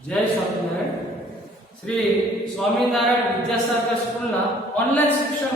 जय Swaminarayan. Shri Swaminarayan Vidyasagar school online शिक्षण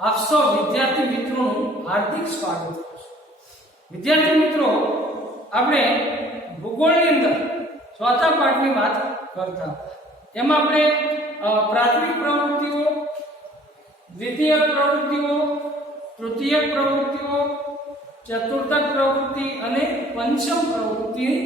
आप सौ विद्यार्थी मित्रों हार्दिक स्वागत है। विद्यार्थी मित्रों, આપણે ભૂગોળની અંદર ચોથા પાઠની વાત કરતા એમાં આપણે પ્રાથમિક પ્રવૃત્તિઓ, દ્વિતીયક પ્રવૃત્તિઓ, તૃતીયક પ્રવૃત્તિઓ, ચતુર્થક પ્રવૃત્તિ અને પંચમ પ્રવૃત્તિની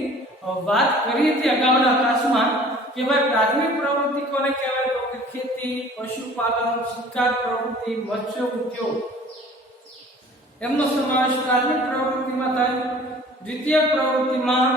વાત કરી હતી અગાઉના ક્લાસમાં કે ભાઈ પ્રાથમિક પ્રવૃત્તિ કોને કહેવાય તો કે ખેતી, પશુપાલન, શિકાર પ્રવૃત્તિ, મત્સ્ય ઉદ્યોગ એમનો સમાવેશ પ્રાથમિક પ્રવૃત્તિમાં થાય। દ્વિતીય પ્રવૃત્તિમાં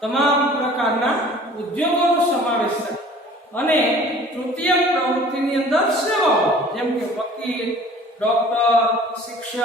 તમામ પ્રકારના ઉદ્યોગોનો સમાવેશ થાય અને તૃતીય પ્રવૃત્તિની અંદર સેવાઓ જેમ કે વકીલ, ડોક્ટર, શિક્ષક,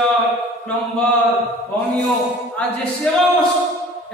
પ્લમ્બર, હોમિયો આ જે સેવાઓ છે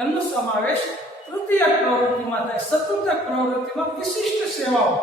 એમનો સમાવેશ તૃતીય પ્રવૃત્તિમાં થાય। ચતુર્થ પ્રવૃત્તિમાં વિશિષ્ટ સેવાઓ,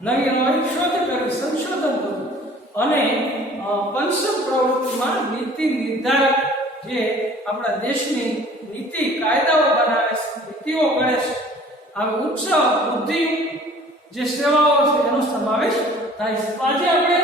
નવી નવી શોધ કરવી, સંશોધન કરવું અને પંચમ પ્રવૃત્તિમાં નીતિ નિર્ધારક જે આપણા દેશની નીતિ કાયદાઓ બનાવે છે, નીતિઓ ઘડે છે, આ ઉચ્ચ બુદ્ધિ જે સેવાઓ છે એનો સમાવેશ થાય છે। આજે આપણે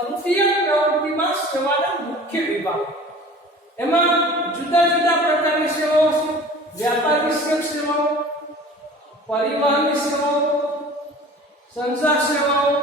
તૃતીય પ્રવૃત્તિમાં સેવાના મુખ્ય વિભાગ એમાં જુદા જુદા પ્રકારની સેવાઓ છે। व्यापार विषयक सेवाओं, परिवहन सेवाओं, संचार सेवाओं,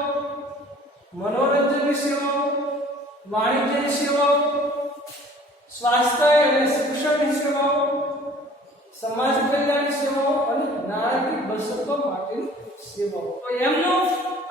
मनोरंजन सेवाओं, वाणिज्य सेवाओं, स्वास्थ्य और शिक्षण सेवाओं, समाज कल्याण सेवाओं और नाણાકીય બચતો માટેની સેવાઓ। તો એમનો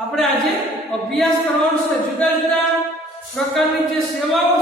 આપણે આજે અભ્યાસ કરવાનો છે। જુદા જુદા પ્રકારની જે સેવાઓ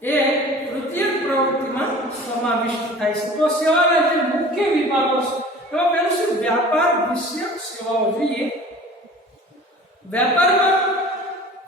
છે એ તૃતીય પ્રવૃત્તિમાં સમાવિષ્ટ થાય છે। તો સેવાના જે મુખ્ય વિભાગો છે એમાં પહેલું છે વ્યાપાર વિષયક સેવાઓ। જોઈએ વ્યાપારમાં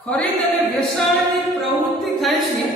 ખરીદ અને વેચાણની પ્રવૃત્તિ થાય છે।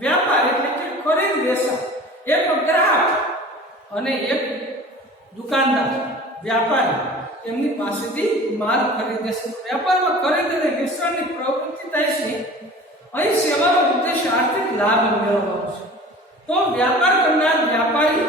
વ્યાપાર એટલે કે ખરીદ વેચાણ, એક ગ્રાહક અને એક દુકાનદાર વ્યાપારી એમની પાસેથી માલ ખરીદે છે। વ્યાપારમાં ખરીદ અને વેચાણની પ્રવૃત્તિ થાય છે। અહીં સેવાનો ઉદ્દેશ આર્થિક લાભ મેળવવાનો છે। તો વ્યાપાર કરનાર વ્યાપારી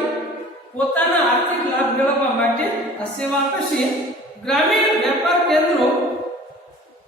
પોતાના આર્થિક લાભ મેળવવા માટે આ સેવા આપે છે। ગ્રામીણ વેપાર કેન્દ્રો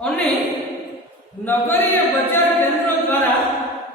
અને નગરીય બજાર કેન્દ્રો દ્વારા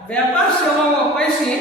વ્યાપાર સેવાઓ અપાય છે।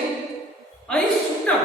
અહીં છૂટક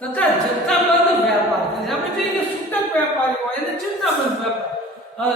તથા જથ્થાબંધ વ્યાપાર, આપણે જોઈએ કે છૂટક વેપારી હોય અને જથ્થાબંધ વેપાર,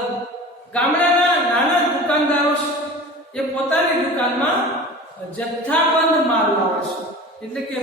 ગામડાના નાના દુકાનદારો એ પોતાની દુકાનમાં જથ્થાબંધ માલ લાવે છે, એટલે કે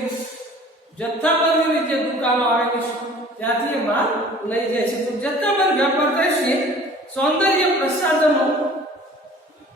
જથ્થાબંધની જે દુકાનો આવેલી છે ત્યાંથી એ માલ લઈ જાય છે। તો જથ્થાબંધ વેપાર થાય છે। સૌંદર્ય પ્રસાધનો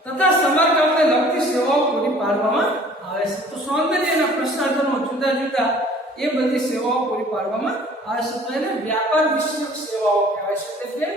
તથા સમારકામને લગતી સેવાઓ પૂરી પાડવામાં આવે છે। તો સૌંદર્યના પ્રસાધનો જુદા જુદા એ બધી સેવાઓ પૂરી પાડવામાં આવે છે। તો એને વ્યાપાર વિષયક સેવાઓ કહેવાય છે, એટલે કે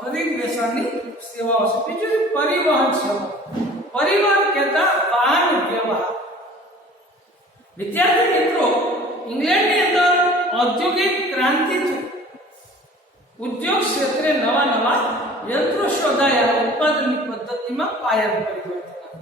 ખરીદ વેચાણની સેવાઓ છે। બીજું પરિવહન સેવા। परिवहन कहता वाहन व्यवहार। विद्यार्थी मित्रों, इंग्लैंड के अंदर औद्योगिक क्रांति थी। उद्योग क्षेत्र नवा नवा यंत्रो शोधाया, उत्पादन पद्धति में पायाનું પરિવર્તન।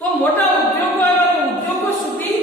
તો મોટા ઉદ્યોગો આવ્યા। તો ઉદ્યોગો સુધી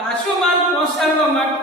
કાચો માલ પહોંચાડવા માટે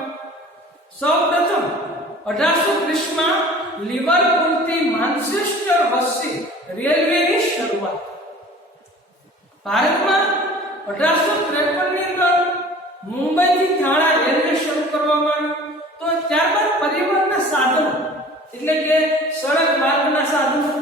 સૌપ્રથમ 1830 માં લિવરપૂલ થી માન્ચેસ્ટર વચ્ચે રેલવેની શરૂઆત। ભારતમાં 1853 ની અંદર મુંબઈથી થાણા રેલવે શરૂ કરવામાં આવ્યો। તો ત્યારબાદ પરિવહનના સાધનો એટલે કે સડક માર્ગના સાધનો,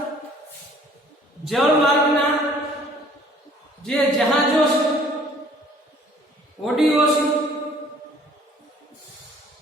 જળ માર્ગના જે જહાજો છે, હોડીઓ છે,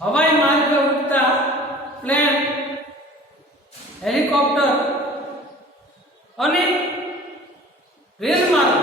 હવાઈ માર્ગે ઉડતા પ્લેન, હેલિકોપ્ટર અને રેલ માર્ગ,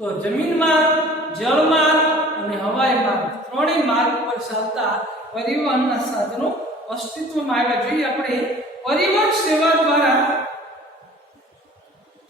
તો જમીન માર્ગ, જળ માર્ગ અને હવાઈ માર્ગ ત્રણેય માર્ગ પર ચાલતા પરિવહનના સાધનો અસ્તિત્વમાં આવ્યા। જોઈએ આપણે પરિવહન સેવા દ્વારા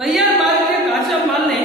તૈયાર માલ કે કાચા માલને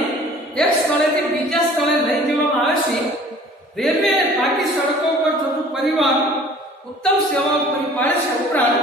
એક સ્થળેથી બીજા સ્થળે લઈ જવામાં આવે છે। રેલવે અને પાકી સડકો પર થતું પરિવહન ઉત્તમ સેવાઓ પૂરી પાડે છે। ઉપરાંત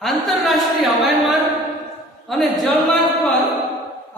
આંતરરાષ્ટ્રીય હવાઈ માર્ગ અને જળ માર્ગ પર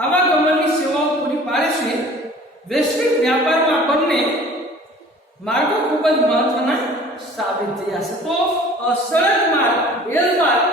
આવાગમનની સેવાઓ પૂરી પાડે છે। વૈશ્વિક વ્યાપારમાં બંને માર્ગો ખૂબ જ મહત્વના સાબિત થયા છે. તો સડક માર્ગ, રેલ માર્ગ,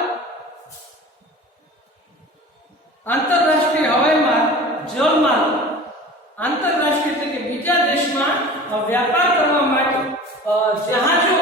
આંતરરાષ્ટ્રીય હવાઈ માર્ગ, જળ માર્ગ, આંતરરાષ્ટ્રીય એટલે કે બીજા દેશમાં વ્યાપાર કરવા માટે જહાજો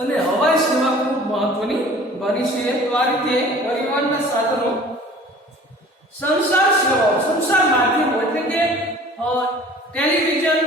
અને હવાઈ સેવા ખૂબ મહત્વની બની છે. તો આ રીતે પરિવહનના સાધનો, સંચાર સેવાઓ, સંચાર માધ્યમો એટલે કે ટેલિવિઝન,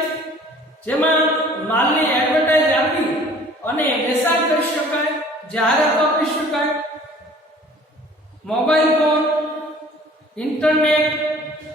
જેમાં માલની એડવર્ટાઇઝ આપી અને વેચાણ કરી શકાય, જાહેરાત આપી શકાય, મોબાઈલ ફોન, ઇન્ટરનેટ.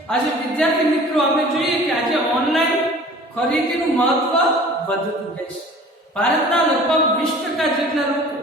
આજે વિદ્યાર્થી મિત્રો આપણે જોઈએ કે આજે ઓનલાઈન ખરીદીનું મહત્વ વધતું જાય છે. ભારતના લગભગ 20% જેટલા લોકો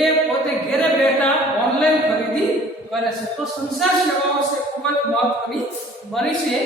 એ પોતે ઘરે બેઠા ઓનલાઈન ખરીદી કરે છે. તો સંચાર સેવાઓ છે ખૂબ જ મહત્વની બની છે.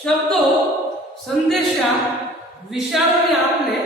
શબ્દો, સંદેશા, વિચારોની આપલે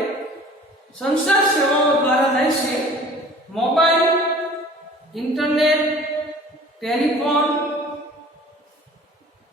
સંચાર સેવાઓ દ્વારા થાય છે. મોબાઈલ, ઇન્ટરનેટ, ટેલિફોન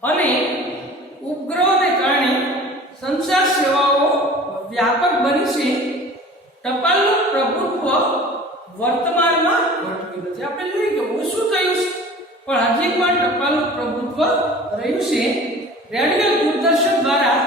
અને ઉપગ્રહોને કારણે સંચાર સેવાઓ વ્યાપક બની છે. ટપાલનું પ્રભુત્વ વર્તમાનમાં ઘટ્યું નથી. આપણે જોઈએ કે ઓછું થયું છે, પણ હજી પણ ટપાલનું પ્રભુત્વ રહ્યું છે. રેડિયો, દૂરદર્શન દ્વારા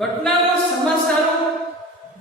ઘટનાઓ, સમાચારો,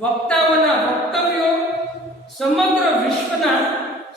વક્તાઓના વક્તવ્યો સમગ્ર વિશ્વના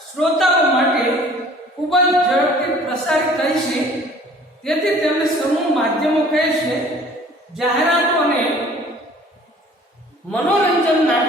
શ્રોતાઓ માટે ખૂબ જ ઝડપથી પ્રસારિત થાય છે. તેથી તેમને સમૂહ માધ્યમો કહે છે. જાહેરાતો અને મનોરંજનના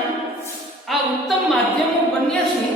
આ ઉત્તમ માધ્યમો બન્યા છે.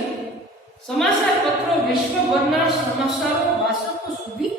સમાચાર પત્રો વિશ્વભરના સમાચારો વાચકો સુધી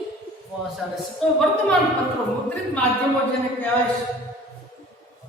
પહોંચાડે છે. તો વર્તમાન પત્રો, મુદ્રિત માધ્યમો જેને કહેવાય છે,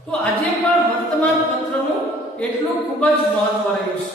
તો આજે પણ વર્તમાન પત્રનું એટલું ખૂબ જ મહત્વ રહ્યું છે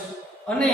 અને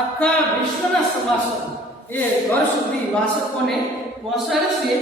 આખા વિશ્વના સમાચાર એ ઘર સુધી વાચકોને પહોંચાડે છે.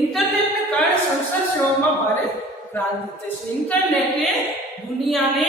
ઇન્ટરનેટને કારણે સંચાર સેવામાં ભારે ક્રાંતિ થઈ છે. ઇન્ટરનેટે દુનિયાને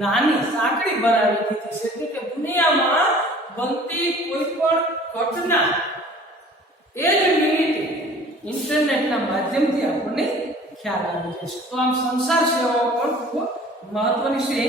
નાની, સાંકડી બનાવી દીધી છે. એટલે કે દુનિયામાં બનતી કોઈ પણ ઘટના એ જ મિનિટે ઇન્ટરનેટના માધ્યમથી આપણને ખ્યાલ આવી જશે. તો આમ સંચાર સેવાઓ પણ ખૂબ મહત્વની છે.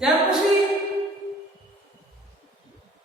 ત્યાર પછી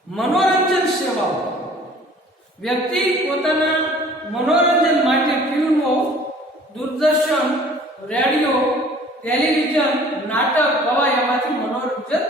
મનોરંજન સેવાઓ. વ્યક્તિ પોતાના મનોરંજન માટે ફિલ્મો, દૂરદર્શન, રેડિયો, ટેલિવિઝન, નાટક, હવાઈ એમાંથી મનોરંજન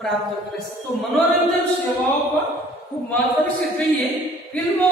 પ્રાપ્ત કરે છે. તો મનોરંજન સેવાઓ પણ ખૂબ મહત્વની છે. જોઈએ ફિલ્મો,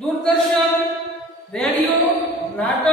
દૂરદર્શન, રેડિયો, નાટક,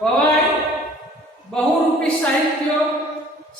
હવાઈ, બહુરૂપી સાહિત્ય,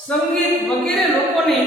સંગીત વગેરે લોકોને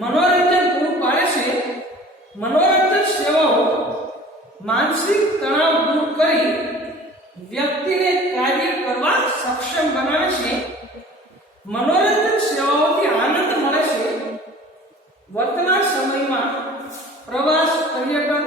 મનોરંજન પૂરું પાડે છે. મનોરંજન સેવાઓ માનસિક તણાવ દૂર કરી વ્યક્તિને કાર્ય કરવા સક્ષમ બનાવે છે. મનોરંજન સેવાઓથી આનંદ મળે છે. વર્તમાન સમયમાં પ્રવાસ, પર્યટન,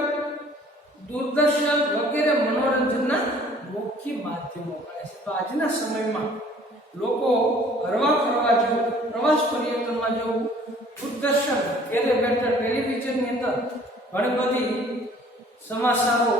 દૂરદર્શન વગેરે મનોરંજનના મુખ્ય માધ્યમો ગણાય છે. તો આજના સમયમાં લોકો હરવા ફરવા જવું, પ્રવાસ પર્યટનમાં જવું, દૂરદર્શન, ઘરે બેઠા ટેલિવિઝનની અંદર ઘણી બધી સમાચારો,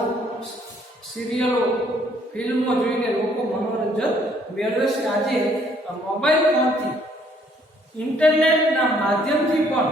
સિરિયલો, ફિલ્મો જોઈને લોકો મનોરંજન મેળવે છે. આજે મોબાઈલ ફોનથી, ઇન્ટરનેટના માધ્યમથી પણ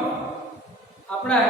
આપણા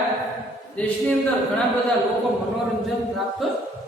દેશની અંદર ઘણા બધા લોકો મનોરંજન પ્રાપ્ત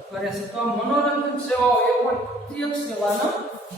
કરે છે. તો આ મનોરંજન સેવાઓ એ પણ પ્રત્યક્ષ સેવાનો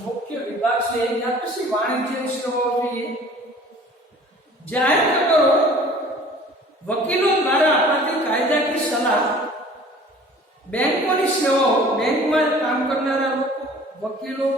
મુખ્ય વિભાગ છે. ત્યાર પછી વાણિજ્ય સેવાઓ જોઈએ. જાહેર ખબરો, વકીલો દ્વારા અપાતી કાયદાકીય સલાહ, બેંકોની સેવાઓ, બેંકમાં કામ કરનારા લોકો, વકીલો,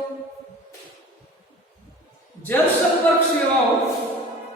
જનસંપર્ક સેવાઓ,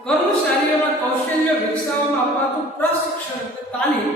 કર્મચારીઓના કૌશલ્ય વિકસાવવામાં અપાતું પ્રશિક્ષણ એટલે તાલીમ,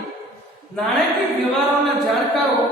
નાણાકીય વ્યવહારોના જાણકારો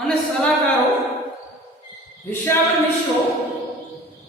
અને સલાહકારો, હિસાબનીશો,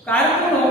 કારકુનો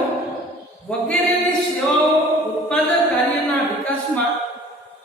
વગેરેની સેવાઓ ઉત્પાદન કાર્યના વિકાસમાં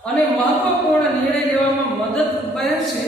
અને મહત્વપૂર્ણ નિર્ણય લેવામાં મદદરૂપ બને છે.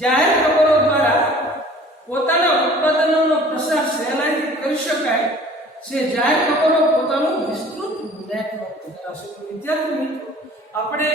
જાહેર ખબરો દ્વારા પોતાના ઉત્પાદનોનો પ્રસાર સહેલાઈથી કરી શકાય છે. જાહેર ખબરો પોતાનું વિસ્તૃત નેટવર્ક ધરાવશે. તો વિદ્યાર્થી મિત્રો, આપણે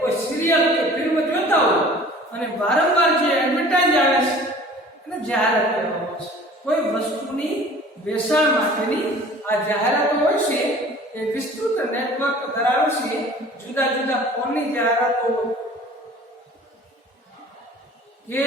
કોઈ સિરિયલ કે ફિલ્મ જોતા હોય અને વારંવાર જે એડવર્ટાઇઝ આવે છે એને જાહેરાત કરવામાં આવે છે. કોઈ વસ્તુની વેચાણ માટેની આ જાહેરાતો હોય છે એ વિસ્તૃત નેટવર્ક ધરાવે છે. જુદા જુદા ફોનની જાહેરાતો કે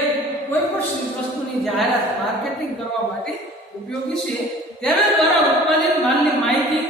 કોઈ પણ વસ્તુની જાહેરાત માર્કેટિંગ કરવા માટે ઉપયોગી છે. તેના દ્વારા ઉત્પાદિત માલની માહિતી,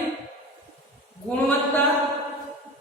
ગુણવત્તા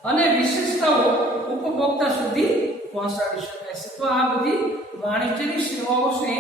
અને વિશેષતાઓ ઉપભોક્તા સુધી પહોંચાડી શકાય છે. તો આ બધી વાણિજ્યની સેવાઓ છે.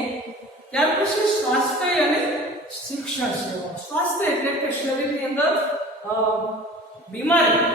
ત્યાર પછી સ્વાસ્થ્ય અને શિક્ષણ સેવાઓ. સ્વાસ્થ્ય એટલે કે શરીરની અંદર બીમારી,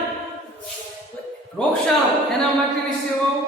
રોગચાળો એના માટેની સેવાઓ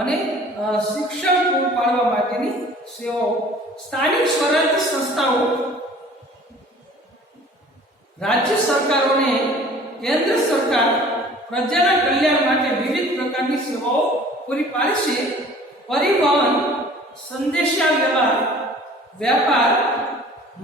અને શિક્ષણ પૂરું પાડવા માટેની સેવાઓ. સ્થાનિક સ્વરાજ્ય સંસ્થાઓ રાજ્ય સરકારોને કેન્દ્ર સરકાર પ્રજાના કલ્યાણ માટે વિવિધ પ્રકારની સેવાઓ પૂરી પાડે છે. પરિવહન, સંદેશા વ્યવહાર, વ્યાપાર,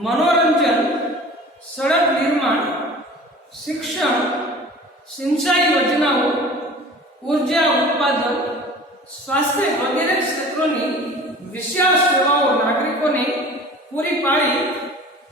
મનોરંજન, સડક નિર્માણ, શિક્ષણ, સિંચાઈ યોજનાઓ, ઉર્જા ઉત્પાદન, સ્વાસ્થ્ય વગેરે ક્ષેત્રોની વિશાળ સેવાઓ નાગરિકોને પૂરી પાડી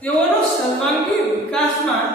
તેઓનો સર્વાંગી વિકાસમાં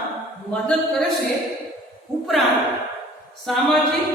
મદદ કરે છે. ઉપરાંત સામાજિક,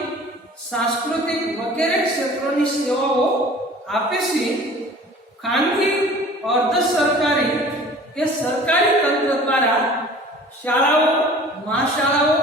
સાંસ્કૃતિક વગેરે ક્ષેત્રોની સેવાઓ આપે છે. ખાનગી, અર્ધ સરકારી કે સરકારી તંત્ર દ્વારા શાળાઓ, મહાશાળાઓ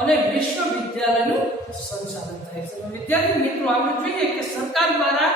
અને વિશ્વવિદ્યાલયનું સંચાલન થાય છે. વિદ્યાર્થી મિત્રો, આપણે જોઈએ કે સરકાર દ્વારા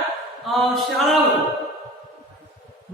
શાળાઓ,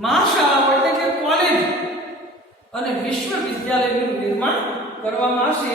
મહાશાળાઓ એટલે કે કોલેજ અને વિશ્વવિદ્યાલયનું નિર્માણ કરવામાં આવશે,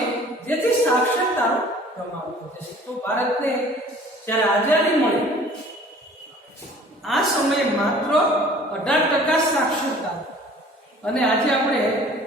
જેથી સાક્ષરતાનું પ્રમાણ વધે છે. તો ભારતને જ્યારે આઝાદી મળી આ સમયે માત્ર 18% સાક્ષરતા અને આજે આપણે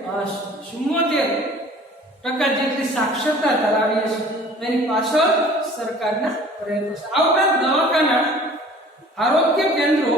74% જેટલી સાક્ષરતા ધરાવીએ છીએ. એની પાછળ સરકારના પ્રયત્નો છે. આ ઉપરાંત દવાખાના, આરોગ્ય કેન્દ્રો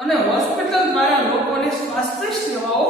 અને હોસ્પિટલ દ્વારા લોકોને સ્વાસ્થ્ય સેવાઓ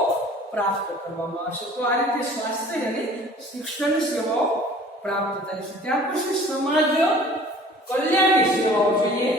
પ્રાપ્ત કરવામાં આવશે. તો આ રીતે સ્વાસ્થ્ય અને શિક્ષણ સેવાઓ પ્રાપ્ત થાય છે. ત્યાર પછી સમાજ કલ્યાણની સેવાઓ જોઈએ.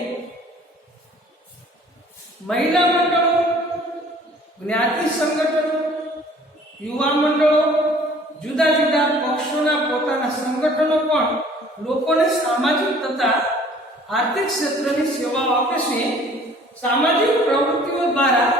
મહિલા મંડળો, જ્ઞાતિ સંગઠનો, યુવા મંડળો, જુદા જુદા પક્ષોના પોતાના સંગઠનો પણ લોકોને સામાજિક તથા આર્થિક ક્ષેત્રની સેવાઓ આપે છે. સામાજિક પ્રવૃત્તિઓ દ્વારા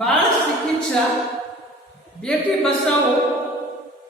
બાળ ચિકિત્સા, બેટી બચાવો,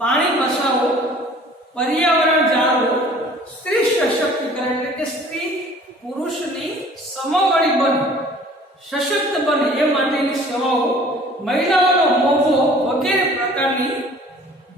પાણી બચાવો, પર્યાવરણ જાળવો, સ્ત્રી સશક્તિકરણ એટલે કે સ્ત્રી પુરુષની સમવળી બને, સશક્ત બને એ માટેની સેવાઓ, મહિલાઓનો મોભો વગેરે પ્રકારની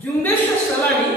ઝુંબેશો ચલાવી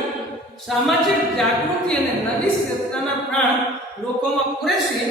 સામાજિક જાગૃતિ અને નવી ચેતનાના પ્રાણ લોકોમાં પૂરે છે.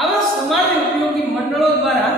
આવા સમાજ ઉપયોગી મંડળો દ્વારા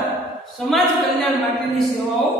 સમાજ કલ્યાણ માટેની સેવાઓ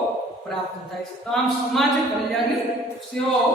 પ્રાપ્ત થાય છે. તો આમ સમાજ કલ્યાણની સેવાઓ.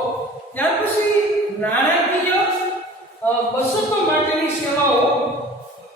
ત્યાર પછી નાણાકીય બચતો માટેની સેવાઓ.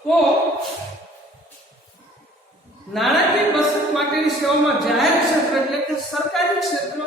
તો નાણાકીય બચત માટેની સેવાઓમાં જાહેર ક્ષેત્ર એટલે કે સરકારી ક્ષેત્ર,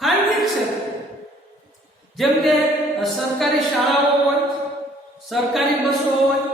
ખાનગી ક્ષેત્ર, જેમ કે સરકારી શાળાઓ હોય, સરકારી બસો હોય,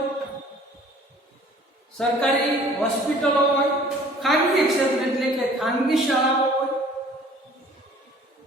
સરકારી હોસ્પિટલો હોય, ખાનગી ક્ષેત્ર એટલે કે ખાનગી શાળાઓ હોય,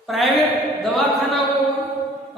પ્રાઇવેટ દવાખાનાઓ હોય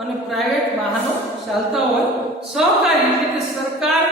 અને પ્રાઇવેટ વાહનો ચાલતા હોય. સહકારી એટલે કે સરકાર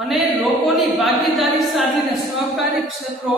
અને લોકોની ભાગીદારી સાધીને સહકારી ક્ષેત્રો,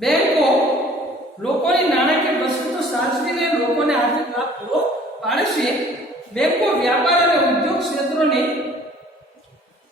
બેંકો લોકોની નાણાકીય બચતો સાચવીને લોકોને આર્થિક લાભ પૂરો પાડે છે. બેંકો વ્યાપાર અને ઉદ્યોગ ક્ષેત્રોને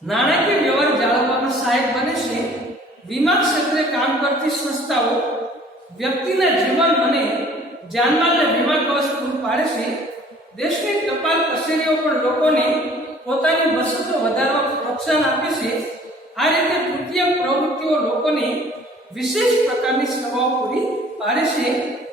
નાણાકીય વ્યવહાર જાળવવામાં સહાયક બને છે. વીમા ક્ષેત્રે કામ કરતી સંસ્થાઓ વ્યક્તિના જીવન અને જાનમાલના વીમા કવચ પૂરું પાડે છે. દેશની ટપાલ કચેરીઓ પણ લોકોને પોતાની બચતો વધારવા પ્રોત્સાહન આપે છે. આ રીતે તૃતીય પ્રવૃત્તિઓ લોકોને વિશેષ પ્રકારની સેવાઓ પૂરી પાડે છે.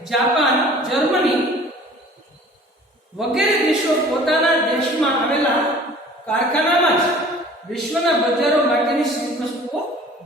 જાપાન, જર્મની વગેરે દેશો પોતાના દેશમાં આવેલા કારખાનામાં જ વિશ્વના બજારો માટેની ચીજવસ્તુઓ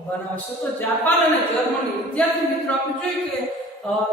બનાવે છે. તો જાપાન અને જર્મની, વિદ્યાર્થી મિત્રો, આપણે જોઈએ કે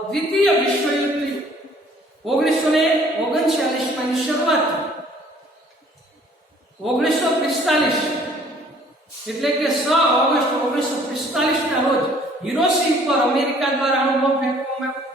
દ્વિતીય વિશ્વયુદ્ધ 1939માં ની શરૂઆત 1945 એટલે કે 6 ઓગસ્ટ 1945 ના રોજ હિરોશીમા પર અમેરિકા દ્વારા અણુબોમ્બ ફેંકવામાં આવ્યો.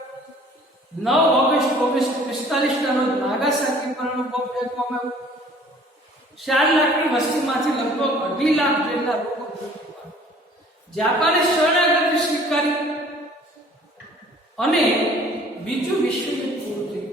9 ઓગસ્ટ 1945 ના રોજ નાગાસાકી પર અણુબોમ્બ ફેંકવામાં આવ્યો. 4 લાખની વસ્તીમાંથી લગભગ 2.5 લાખ જેટલા લોકો મૃત્યુ પામ્યા. જાપાને શરણાગતિ સ્વીકારી અને બીજું વિશ્વયુદ્ધ પૂરું થયું.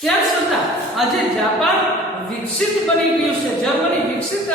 તેમ છતાં આજે જાપાન વિકસિત બની ગયું છે, જર્મની વિકસિત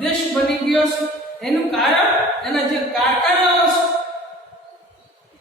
દેશ બની ગયો છે. એનું કારણ એના જે કારખાનાઓ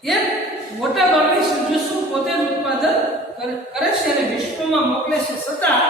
છે એ મોટા ભાગની ચીજો પોતે જ ઉત્પાદન કરે છે અને વિશ્વમાં મોકલે છે. છતાં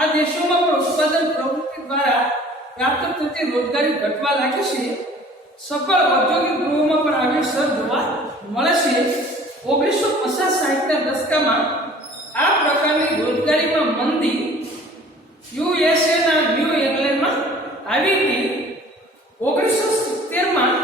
આ દેશોમાં પણ ઉત્પાદન પ્રવૃત્તિ દ્વારા પ્રાપ્ત થતી રોજગારી ઘટવા લાગી છે. સફળ ઔદ્યોગિક ગૃહોમાં પણ આવી અસર જોવા મળે છે. 1950-60 ના દશકમાં આ પ્રકારની રોજગારીમાં મંદી યુએસએ ના ન્યૂ ઇંગ્લેન્ડમાં આવી હતી. 1970 માં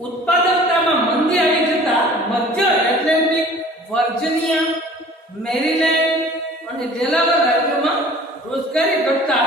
ઉત્પાદકતામાં મંદી આવી જતા મધ્ય એટલાન્ટિક, વર્જિનિયા, મેરીલેન્ડ અને ડેલાવેર રાજ્યોમાં રોજગારી ઘટતા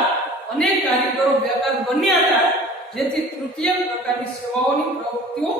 અનેક કારીગરો બેકાર બન્યા હતા, જેથી તૃતીય પ્રકારની સેવાઓની પ્રવૃત્તિઓ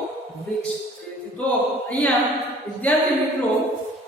વિકસિત થઈ હતી. તો અહીંયા વિદ્યાર્થી મિત્રો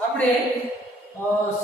આપણે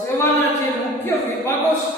સેવાના જે મુખ્ય વિભાગો છે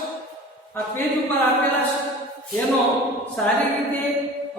આ પેજ ઉપર આપેલા છે, એનો સારી રીતે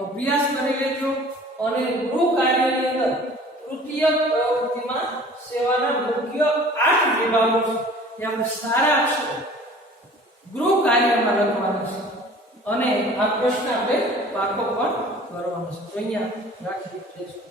અભ્યાસ કરી લેજો અને ગૃહ કાર્યની અંદર તૃતીય પ્રવૃત્તિમાં સેવાના મુખ્ય 8 વિભાગો છે એ આપણે સારા અક્ષરો ગૃહ કાર્યમાં લખવાના છે અને આ પ્રશ્ન આપણે પાકો પણ કરવાનો છે. તો અહીંયા રાખી દઈશું.